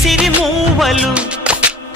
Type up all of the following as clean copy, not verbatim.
సిరి మూవలు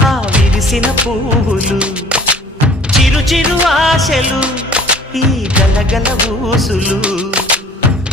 ఆ విరిసిన పువ్వులు చిరు చిరు ఆశలు ఈ గలగల ఊసులు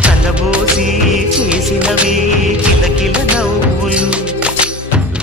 కలబోసి చేసినవి కిలకిల నవ్వులు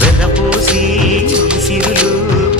వెలబోసి సిరులు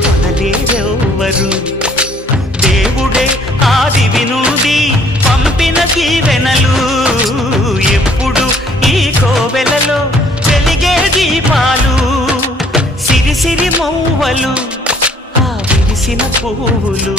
కొనలేరెవ్వరు దేవుడే ఆదివి నుండి పంపిన దీవెనలు ఎప్పుడు ఈ కోవెలలో వెలిగే దీపాలు సిరి సిరి మౌవలు ఆ విరిసిన పువ్వులు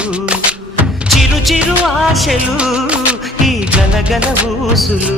చిరు చిరు ఆశలు ఈ గలగల ఊసులు